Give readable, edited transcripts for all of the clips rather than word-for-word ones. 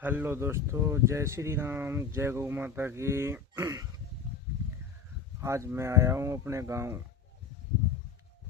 Hello दोस्तों, जय श्री राम, जय गौ माता की। आज मैं आया हूँ अपने गांव।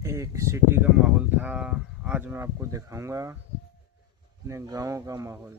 एक सिटी का माहौल था। आज मैं आपको दिखाऊंगा अपने गांव का माहौल।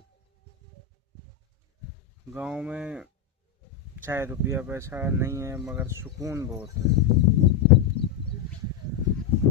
गांव में चाहे रुपया पैसा नहीं है मगर सुकून बहुत है।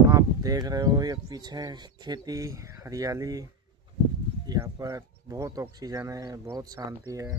आप देख रहे हो ये पीछे खेती, हरियाली। यहाँ पर बहुत ऑक्सीजन है, बहुत शांति है।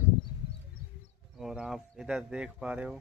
और आप इधर देख पा रहे हो,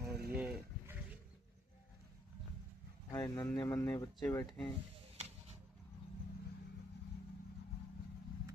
और ये हमारे नन्हे मुन्ने बच्चे बैठे हैं।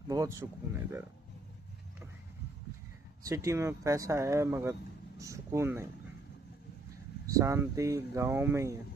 बहुत सुकून है इधर। सिटी में पैसा है मगर सुकून नहीं, शांति गांव में ही है।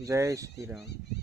जय श्री राम।